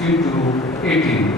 16 to 18.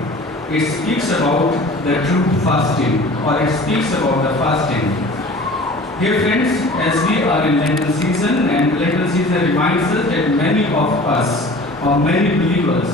It speaks about the true fasting, or it speaks about the fasting. Dear friends, as we are in Lenten season, and Lenten season reminds us that many of us, or many believers,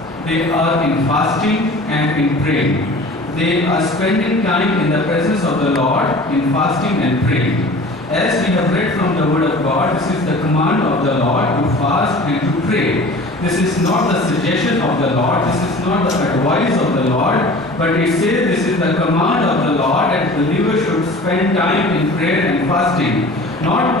they are in fasting and in praying. They are spending time in the presence of the Lord in fasting and praying. As we have read from the Word of God, this is the command of the Lord to fast and to pray. This is not the suggestion of the Lord, this is not the advice of the Lord, but it says this is the command of the Lord that believers should spend time in prayer and fasting, not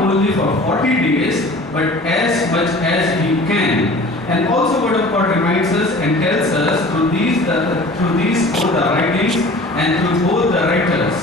only for 40 days, but as much as we can. And also Word of God reminds us and tells us through these both the writings and through both the writers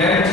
that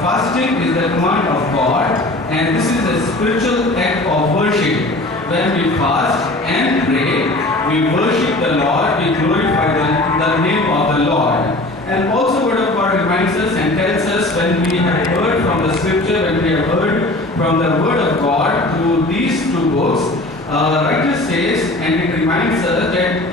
fasting is the command of God, and this is a spiritual act of worship. When we fast and pray, we worship the Lord, we glorify the name of the Lord. And also Word of God reminds us and tells us when we have heard from the scripture, when we have heard from the Word of God through these two books, writer says, and it reminds us that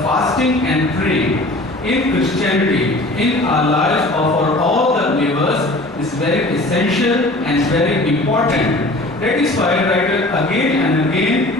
fasting and praying in Christianity, in our lives or for all the believers, is very essential and very important. That is why writer again and again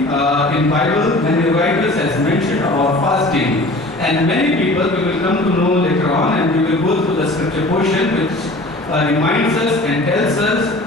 in Bible, many writers has mentioned about fasting. And many people we will come to know later on, and we will go through the scripture portion which reminds us and tells us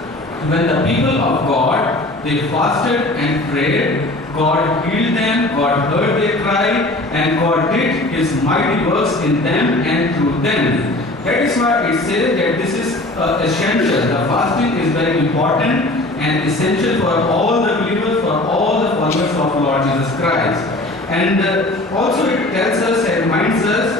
when the people of God, they fasted and prayed, God healed them, God heard their cry, and God did His mighty works in them and through them. That is why it says that this is essential. The fasting is very important and essential for all the believers, for all the followers of Lord Jesus Christ. And also it tells us and reminds us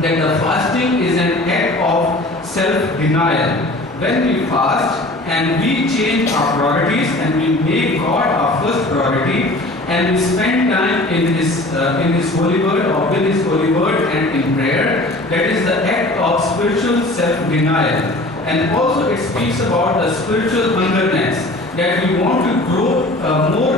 that the fasting is an act of self-denial. When we fast and we change our priorities and we make God our first priority, and we spend time in His holy word, or with His holy word and in prayer, that is the act of spiritual self-denial. And also it speaks about the spiritual hungerness, that we want to grow more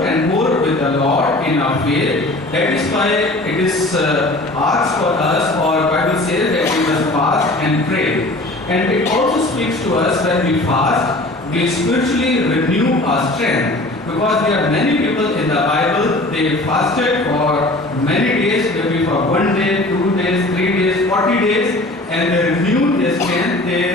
and more with the Lord in our faith. That is why it is asked for us, or Bible says that we must fast and pray. And it also speaks to us when we fast, we spiritually renew our strength. Because there are many people in the Bible, they fasted for many days, maybe for 1 day, 2 days, 3 days, 40 days, and they renewed their strength, they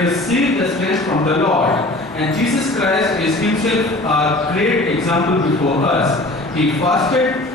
received the strength from the Lord. And Jesus Christ is Himself a great example before us. He fasted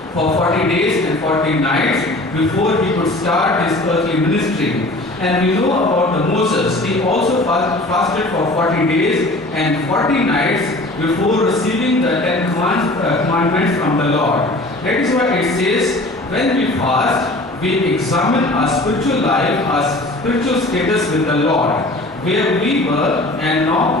for 40 days and 40 nights before He could start His earthly ministry. And we know about the Moses. He also fasted for 40 days and 40 nights before receiving the 10 commandments from the Lord. That is why it says, when we fast, we examine our spiritual life, our spiritual status with the Lord, where we were and now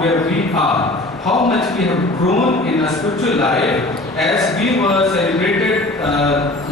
where we are. How much we have grown in our spiritual life, as we were celebrated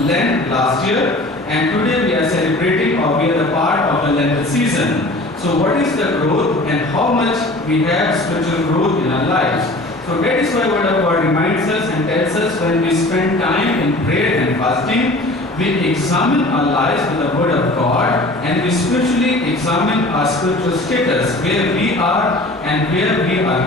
Lent last year, and today we are celebrating, or we are the part of the Lenten season. So what is the growth and how much we have spiritual growth in our lives? So that is why Word of God reminds us and tells us when we spend time in prayer and fasting, we examine our lives with the Word of God, and we spiritually examine our spiritual status, where we are and where we are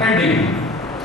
heading.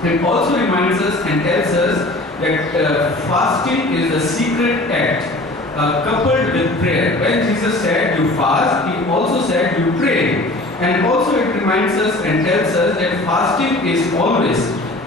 It also reminds us and tells us that fasting is a secret act coupled with prayer. When Jesus said you fast, He also said you pray. And also it reminds us and tells us that fasting is always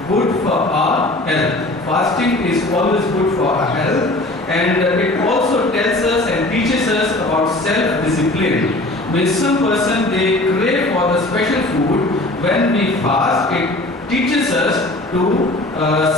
good for our health. Fasting is always good for our health. And it also tells us and teaches us about self-discipline. When some person, they crave for the special food, when we fast, it teaches us to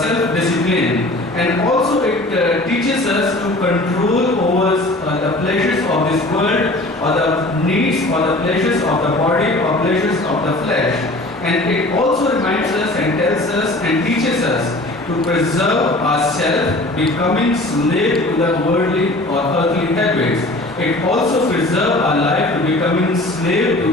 self-discipline. And also it teaches us to control over the pleasures of this world, or the needs or the pleasures of the body or pleasures of the flesh. And it also reminds us and tells us and teaches us to preserve ourselves becoming slave to the worldly or earthly habits. It also preserves our life to becoming slave to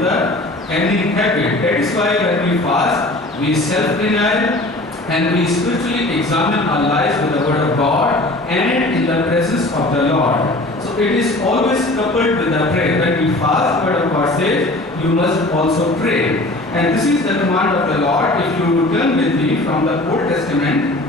the any habit. That is why when we fast, we self-deny and we spiritually examine our lives with the Word of God and in the presence of the Lord. So So it is always coupled with the prayer. When we fast, word of God says, you must also pray. And this is the command of the Lord. If you turn with me from the Old Testament,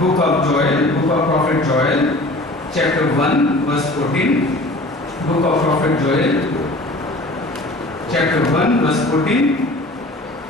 book of Joel, book of prophet Joel, chapter 1, verse 14. Book of prophet Joel, chapter 1, verse 14.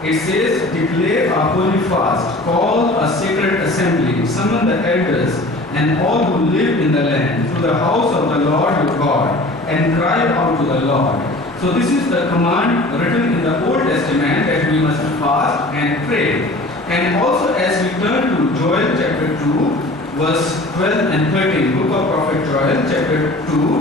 It says, declare a holy fast, call a sacred assembly, summon the elders and all who live in the land to the house of the Lord your God, and cry out to the Lord. So this is the command written in the Old Testament that we must fast and pray. And also as we turn to Joel chapter 2, verse 12 and 13, book of prophet Joel chapter 2,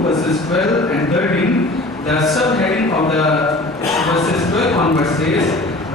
verses 12 and 13, the subheading of the verses 12 onwards says,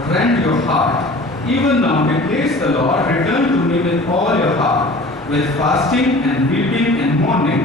rend your heart. Even now declares the Lord, return to me with all your heart, with fasting and weeping and mourning.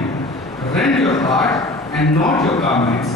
Rend your heart and not your garments.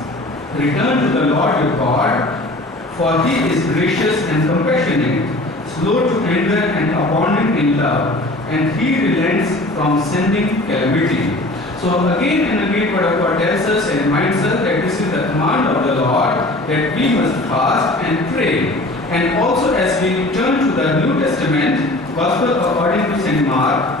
Return to the Lord your God, for he is gracious and compassionate, slow to anger and abounding in love, and he relents from sending calamity. So again and again word of God tells us and reminds us that this is the command of the Lord, that we must fast and pray. And also as we turn to the New Testament, Gospel according to St. Mark,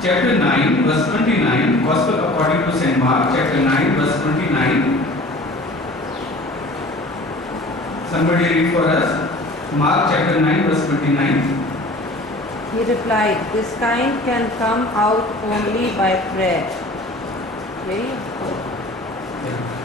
chapter 9, verse 29, Gospel according to St. Mark, chapter 9, verse 29. Somebody read for us. Mark chapter 9, verse 29. He replied, this kind can come out only by prayer. Okay.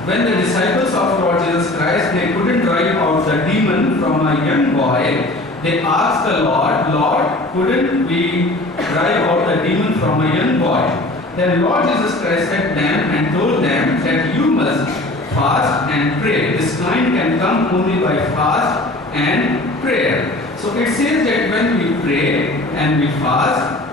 When the disciples of Lord Jesus Christ, they couldn't drive out the demon from a young boy, they asked the Lord, Lord, couldn't we drive out the demon from a young boy? Then Lord Jesus Christ said them and told them that you must fast and pray. This kind can come only by fast and prayer. So it says that when we pray and we fast,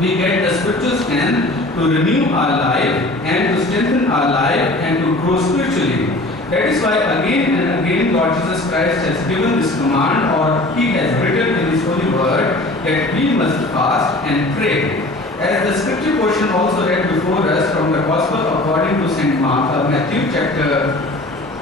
we get the spiritual strength to renew our life and to strengthen our life and to grow spiritually. That is why again and again Lord Jesus Christ has given this command, or he has written in his holy word, that we must fast and pray. As the scripture portion also read before us from the Gospel according to St. Matthew chapter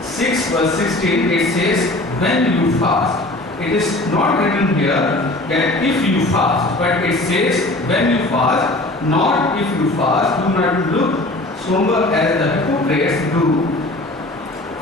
6 verse 16, it says, when you fast. It is not written here that if you fast, but it says when you fast, not if you fast. Do not look somber as the hypocrites do,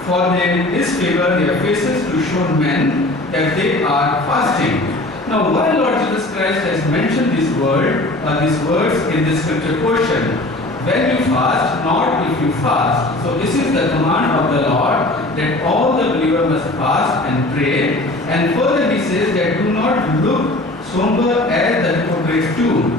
for they disfigure their faces to show men that they are fasting. Now, why Lord Jesus Christ has mentioned this these words in this scripture portion? When you fast, not if you fast. So this is the command of the Lord, that all the believers must fast and pray. And further he says that do not look somber as the hypocrites do.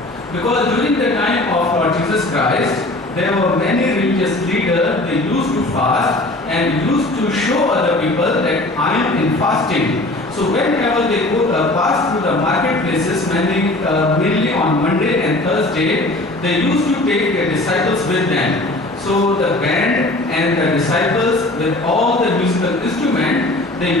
Because during the time of Lord Jesus Christ, there were many religious leaders, they used to fast and used to show other people that I am in fasting. So whenever they go pass through the marketplaces, mainly on Monday and Thursday, they used to take their disciples with them. So the band and the disciples with all the musical instruments, they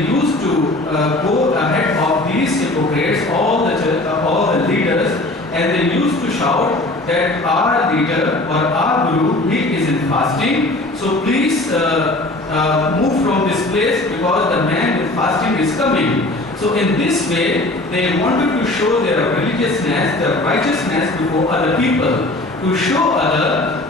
used to go ahead of these hypocrites, all the leaders, and they used to shout that our leader or our guru, he is in fasting. So please move from this place, because the man with fasting is coming. So in this way, they wanted to show their religiousness, their righteousness before other people, to show other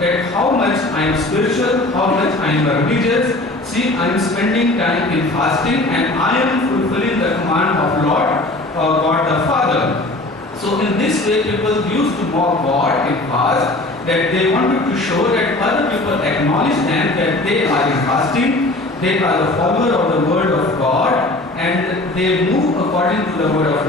that how much I am spiritual, how much I am religious. See, I am spending time in fasting and I am fulfilling the command of Lord God the Father. So in this way, people used to mock God in fast, that they wanted to show that other people acknowledge them that they are in fasting, they are the follower of the word of God, and they move according to the word of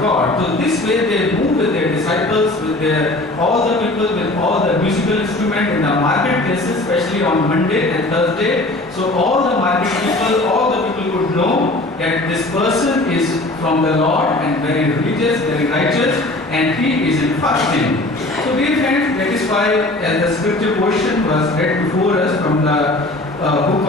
God. So this way they move with their disciples, with all the people, with all the musical instruments in the marketplaces, especially on Monday and Thursday. So all the market people, all the people could know that this person is from the Lord and very religious, very righteous, and he is in fasting. So dear friends, that is why as the scripture portion was read before us from the book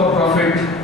of prophet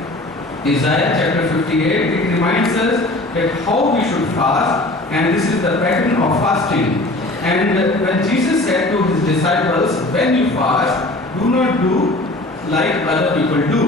Isaiah chapter 58, it reminds us that how we should fast, and this is the pattern of fasting. And when Jesus said to his disciples, when you fast, not do like other people do.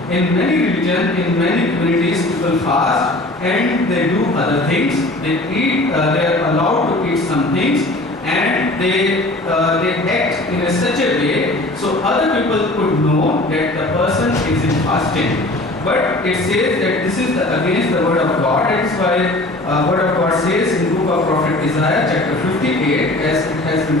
In many religions, in many communities, people fast and they do other things. They eat, they are allowed to eat some things, and they act in such a way so other people could know that the person is in fasting. But it says that this is against the word of God. That is why word of God says in book of prophet Isaiah chapter 58, as it has been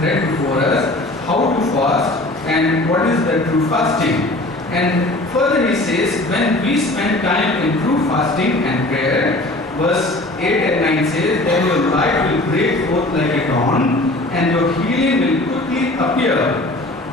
read before us, how to fast and what is the true fasting. And further he says, when we spend time in true fasting and prayer, verse 8 and 9 says, then your light will break forth like a dawn, and your healing will quickly appear.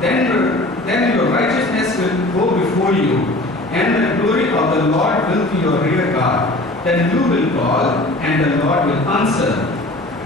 Then your righteousness will go before you, and the glory of the Lord will be your rear guard. Then you will call, and the Lord will answer.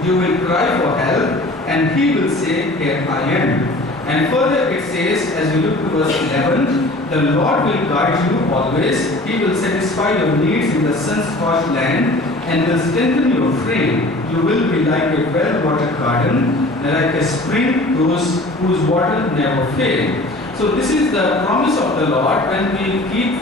You will cry for help, and he will say, here I am. And further it says, as we look to verse 11, the Lord will guide you always. He will satisfy your needs in the sun-scorched land, and will strengthen your frame. You will be like a well-watered garden, and like a spring whose water never fails. So this is the promise of the Lord when we keep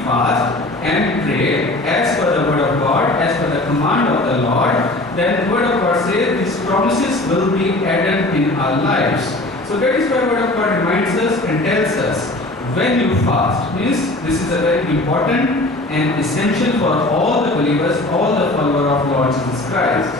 fast and pray as per the word of God, as per the command of the Lord. Then the word of God says these promises will be added in our lives. So that is why the word of God reminds us and tells us, when you fast, means this is a very important and essential for all the believers, all the followers of Lord Jesus Christ.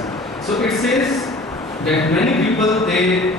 So it says that many people, they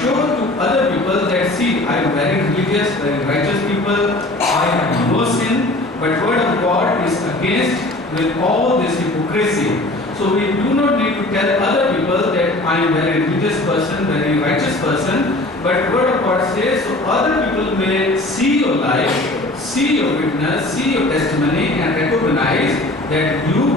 show to other people that, see, I am very religious, very righteous people, I have no sin, but word of God is against with all this hypocrisy. So we do not need to tell other people that I am a very religious person, very righteous person, but word of God says so other people may see your life, see your witness, see your testimony, and recognize that you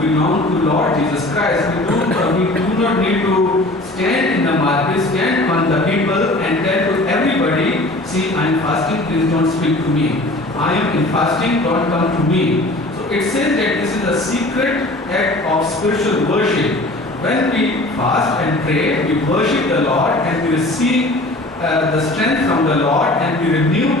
belong to Lord Jesus Christ. We do not need to stand in the market, stand on the people and tell to everybody, see, I am fasting, please don't speak to me. I am in fasting, don't come to me. It says that this is a secret act of spiritual worship. When we fast and pray, we worship the Lord and we receive the strength from the Lord and we renew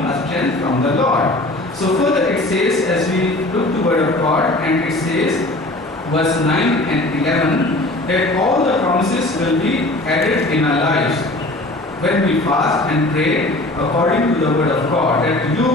our strength from the Lord. So further it says, as we look to word of God, and it says, verse 9 and 11, that all the promises will be added in our lives when we fast and pray according to the word of God, that you,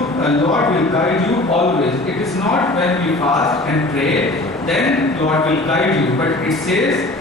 Lord, will guide you always. It is not when we fast and pray, then Lord will guide you. But it says,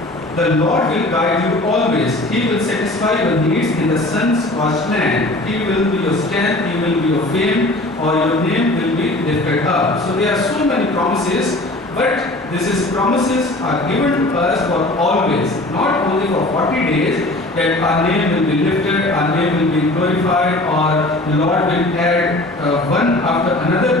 the Lord will guide you always. He will satisfy your needs in the sun-scorched land. He will be your strength, He will be your fame, or your name will be lifted up. So there are so many promises, but these promises are given to us for always, not only for 40 days, that our name will be lifted, our name will be glorified, or the Lord will add one after another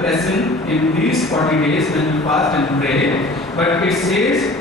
blessing in these 40 days when we fast and pray. But it says,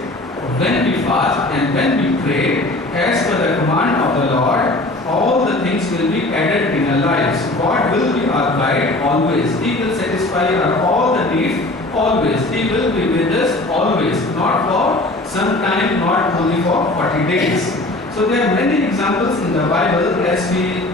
when we fast and when we pray, as per the command of the Lord, all the things will be added in our lives. God will be our guide always. He will satisfy our all the needs always. He will be with us always, not for some time, not only for 40 days. So there are many examples in the Bible as we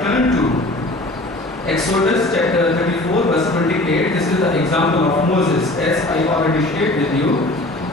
turn to Exodus chapter 34 verse 28. This is the example of Moses, as I already shared with you.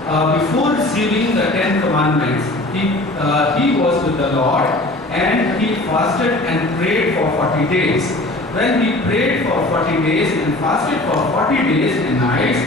Before receiving the 10 commandments, he was with the Lord and he fasted and prayed for 40 days. When he prayed for 40 days and fasted for 40 days and nights,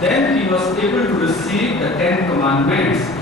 then he was able to receive the 10 commandments.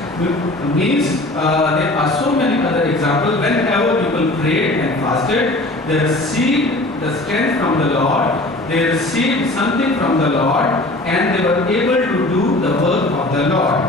Means there are so many other examples. Whenever people prayed and fasted, they received the strength from the Lord, they received something from the Lord, and they were able to do the work of the Lord.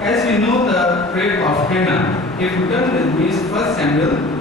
As we know the prayer of Hannah, if you turn with me, 1 Samuel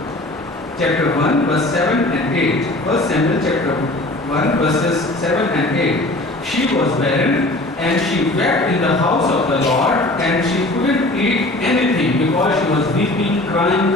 chapter 1 verse 7 and 8. 1 Samuel chapter 1 verses 7 and 8. She was barren and she wept in the house of the Lord, and she couldn't eat anything because she was weeping, crying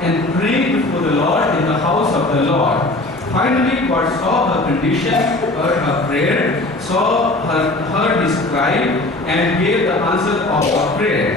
and praying before the Lord in the house of the Lord. Finally, God saw her condition, heard her prayer, saw her cry, and gave the answer of her prayer.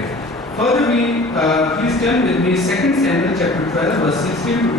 Further, please turn with me 2 Samuel chapter 12 verse 16 to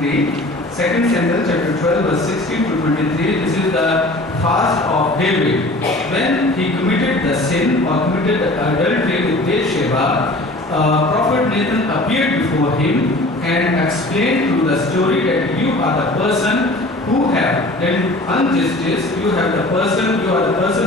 23. 2 2 Samuel chapter 12 verse 16 to 23. This is the fast of David. When he committed the sin or committed the adultery with Bathsheba, Prophet Nathan appeared before him and explained through the story that you are the person who have done injustice, you are the person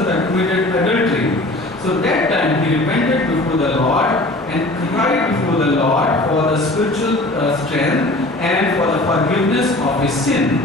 that committed adultery. So that time he repented before the Lord and cried before the Lord for the spiritual strength and for the forgiveness of his sin.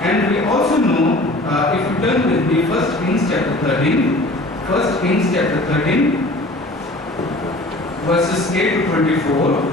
And we also know, if you turn with me, 1 Kings chapter 13, 1 Kings chapter 13, verses 8 to 24,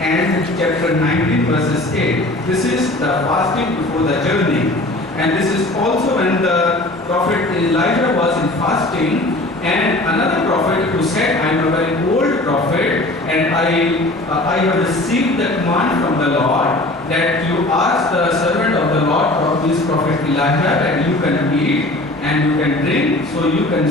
and chapter 19, verses 8. This is the fasting before the journey. And this is also when the prophet Elijah was in fasting, and another prophet who said, I am a very old prophet, and I have received the command from the Lord that you ask the servant of the Lord, this prophet Elijah, that you can eat and you can drink, so you can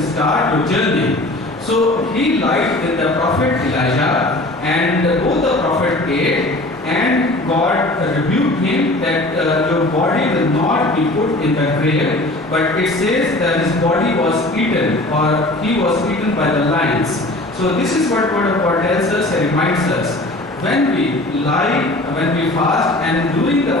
start your journey. So he lied with the prophet Elijah, and both the prophet ate, and God rebuked him that your body will not be put in the grave, but it says that his body was eaten, or he was eaten by the lions. So this is what Word of God tells us and reminds us. When we lie, when we fast, and during the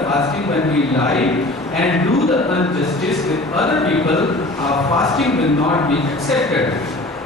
fasting when we lie and do the injustice with other people, our fasting will not be accepted.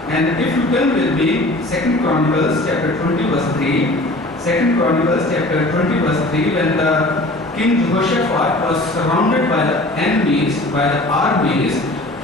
And if you turn with me, 2 Chronicles chapter 20 verse 3, 2 Chronicles chapter 20 verse 3, when the King Jehoshaphat was surrounded by the enemies, by the armies,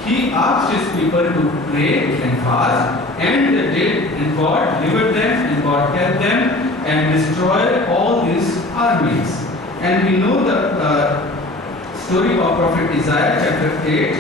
he asked his people to pray and fast, and they did, and God delivered them, and God helped them, and destroyed all these armies. And we know the story of Prophet Isaiah chapter 8,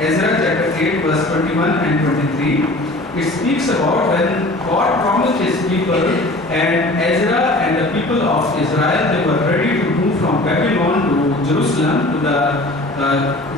Ezra chapter 8 verse 21 and 23. It speaks about when God promised his people, and Ezra and the people of Israel, they were ready to move from Babylon to Jerusalem, to the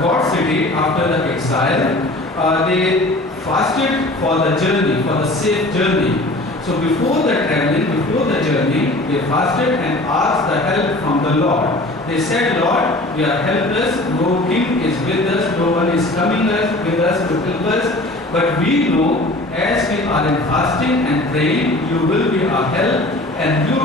God city after the exile. They fasted for the journey, for the safe journey. So before the traveling, before the journey, they fasted and asked the help from the Lord. They said, Lord, we are helpless, no king is with us, no one is coming with us to help us. But we know, as we are in fasting and praying, you will be our help, and you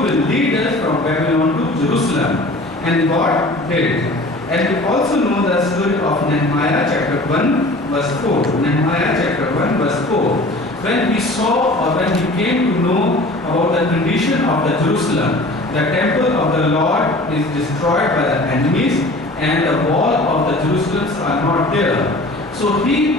will lead us from Babylon to Jerusalem. And God did. And we also know the story of Nehemiah chapter 1 verse 4. Nehemiah chapter 1 verse 4. When he saw, or when he came to know about the condition of the Jerusalem, the temple of the Lord is destroyed by the enemies, and the wall of the Jerusalems are not there. So he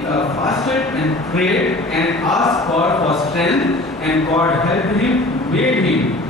fasted and prayed and asked God for strength, and God helped him, made him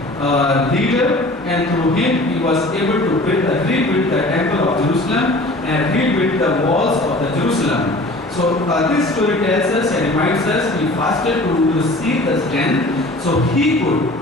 leader, and through him he was able to rebuild the temple of Jerusalem and rebuild the walls of the Jerusalem. So this story tells us and reminds us he fasted to receive the strength so he could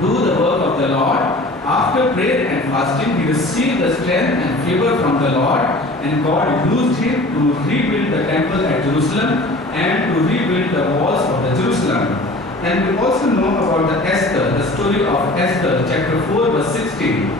do the work of the Lord. After prayer and fasting, he received the strength and favor from the Lord, and God used him to rebuild the temple at Jerusalem and to rebuild the walls of the Jerusalem. And we also know about the Esther, the story of Esther, chapter 4, verse 16.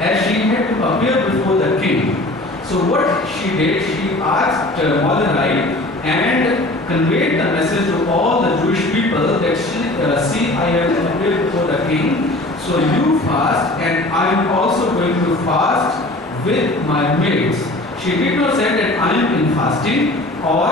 As she had to appear before the king. So what she did, she asked Mordecai and conveyed the message to all the Jewish people that see, I have appeared before the king. So you fast, and I am also going to fast with my maids. She did not say that I am in fasting, or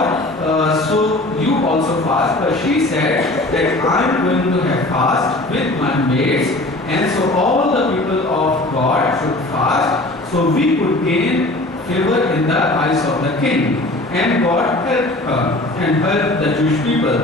so you also fast, but she said that I am going to have fast with my maids, and so all the people of God should fast, so we could gain favor in the eyes of the king. And God helped her and helped the Jewish people.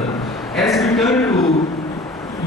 As we turn to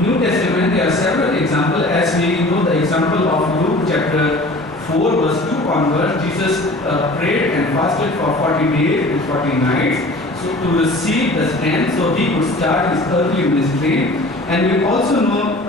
New Testament, there are several examples. As we know the example of Luke chapter 4 verse 2 onwards, Jesus prayed and fasted for 40 days and 40 nights so to receive the strength so he could start his earthly ministry. And we also know,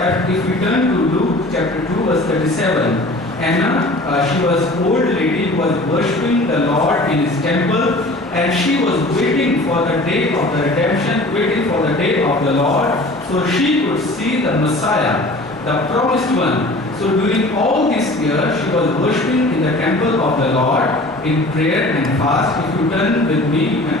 if we turn to Luke chapter 2 verse 37, Anna, she was an old lady who was worshipping the Lord in his temple, and she was waiting for the day of the redemption, waiting for the day of the Lord, so she could see the Messiah, the promised one. So during all these years, she was worshipping in the temple of the Lord in prayer and fast. If you turn with me and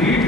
read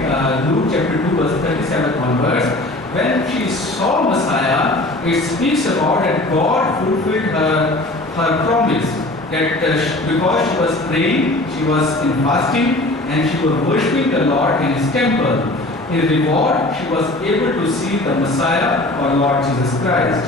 Luke chapter 2 verse 37 onwards, when she saw Messiah, it speaks about that God fulfilled her promise. That because she was praying, she was in fasting, and she was worshipping the Lord in His temple. In reward, she was able to see the Messiah or Lord Jesus Christ.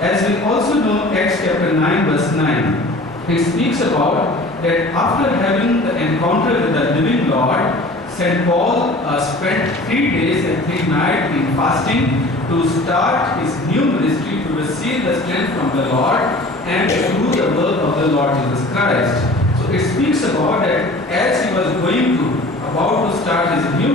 As we also know, Acts chapter 9 verse 9, it speaks about that after having the encounter with the living Lord, St. Paul spent 3 days and 3 nights in fasting to start his new ministry, to receive the strength from the Lord and to do the work of the Lord Jesus Christ. So it speaks about that as he was about to start his new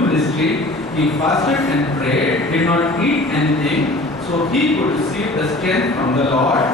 ministry, he fasted and prayed, did not eat anything, so he could receive the strength from the Lord,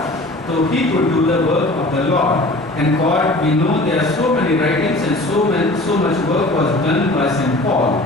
so he could do the work of the Lord. And God, we know there are so many writings and so much work was done by St. Paul.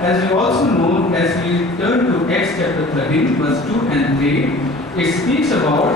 As we also know, as we turn to Acts chapter 13, verse 2 and 3, it speaks about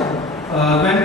when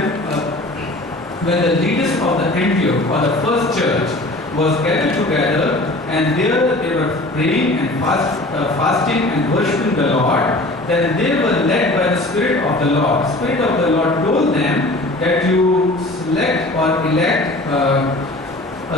the leaders of the Antioch, or the first church, was gathered together, and there they were praying and fasting and worshipping the Lord. Then they were led by the Spirit of the Lord. Spirit of the Lord told them that you select or elect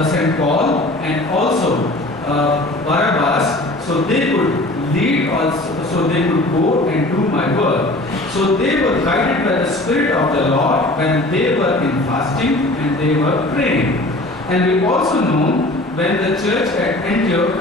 St. Paul and also Barabbas, so they could lead also, so they could go and do my work. So they were guided by the Spirit of the Lord when they were in fasting and they were praying. And we also know when the church at Antioch,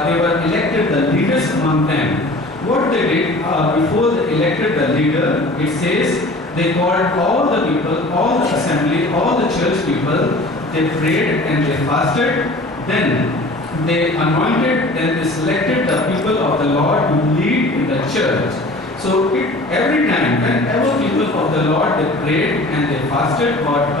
they were elected the leaders among them. What they did before they elected the leader, it says they called all the people, all the assembly, all the church people, they prayed and they fasted, then they anointed, then they selected the people of the Lord to lead in the church. So every time, whenever people of the Lord they prayed and they fasted, God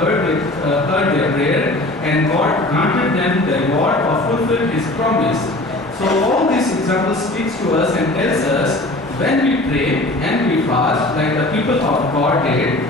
heard their prayer, and God granted them the reward or fulfilled His promise. So all these examples speaks to us and tells us when we pray and we fast, like the people of God did,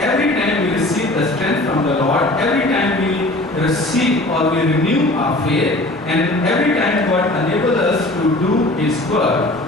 every time we receive the strength from the Lord, every time we receive or we renew our faith, and every time God enables us to do His work.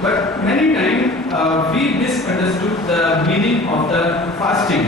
But many times we misunderstood the meaning of the fasting.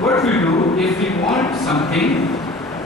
What we do, if we want something,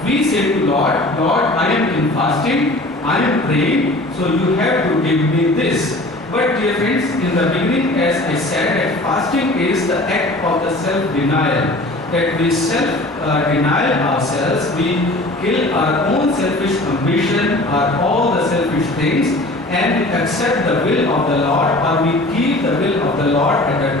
we say to Lord, Lord, I am in fasting, I am praying, so you have to give me this. But dear friends, in the beginning, as I said, that fasting is the act of the self-denial. That we self-deny ourselves, we kill our own selfish ambition, all the selfish things, and we accept the will of the Lord, or we keep the will of the Lord at the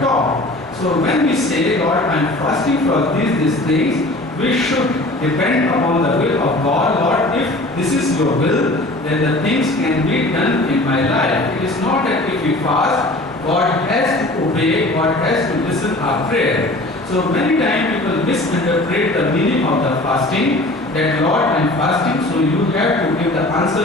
top. So when we say, Lord, I am fasting for these things, we should depend upon the will of God. Lord, if this is your will, then the things can be done in my life. It is not that if we fast, God has to obey, God has to listen our prayer. So many times people misinterpret the meaning of the fasting, that Lord, I am fasting, so you have to give the answer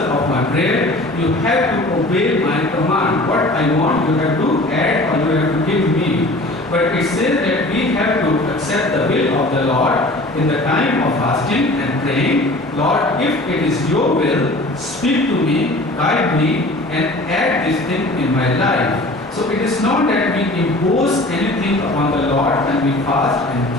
of my prayer, you have to obey my command. What I want, you have to add or you have to give me. But it says that we have to accept the will of the Lord in the time of fasting and praying. Lord, if it is your will, speak to me, guide me, and add this thing in my life. So it is not that we impose anything upon the Lord when we fast and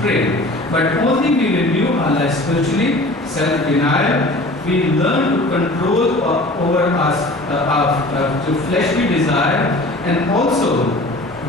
pray, but only we renew our life spiritually, self-denial. We learn to control over our fleshly desire, and also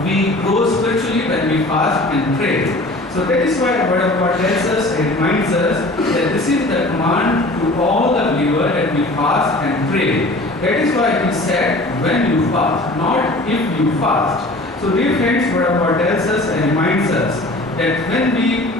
we grow spiritually when we fast and pray. So that is why the Word of God tells us and reminds us that this is the command to all the believers that we fast and pray. That is why He said, when you fast, not if you fast. So dear friends, Word of God tells us and reminds us that when we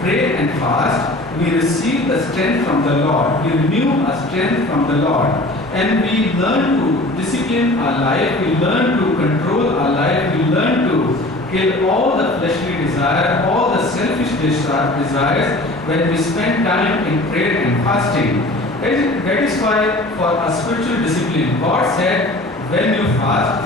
pray and fast, we receive the strength from the Lord. We renew our strength from the Lord. And we learn to discipline our life, we learn to control our life, we learn to kill all the fleshly desire, all the selfish desires when we spend time in prayer and fasting. That is why for a spiritual discipline, God said, when you fast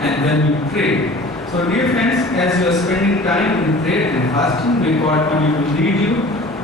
and when you pray. So dear friends, as you are spending time in prayer and fasting, may God continue to lead you,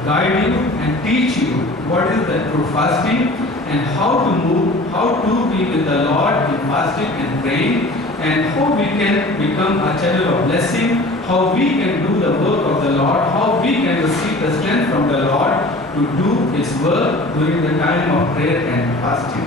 guide you and teach you what is the true fasting and how to move, how to be with the Lord in fasting and praying, and how we can become a channel of blessing, how we can do the work of the Lord, how we can receive the strength from the Lord to do His work during the time of prayer and fasting.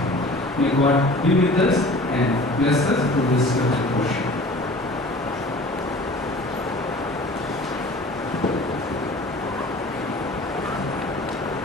May God be with us and bless us through this scripture portion.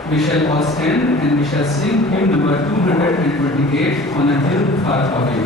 We shall all stand and we shall sing hymn number 228 on a hill far away.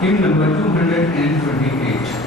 Hymn number 228.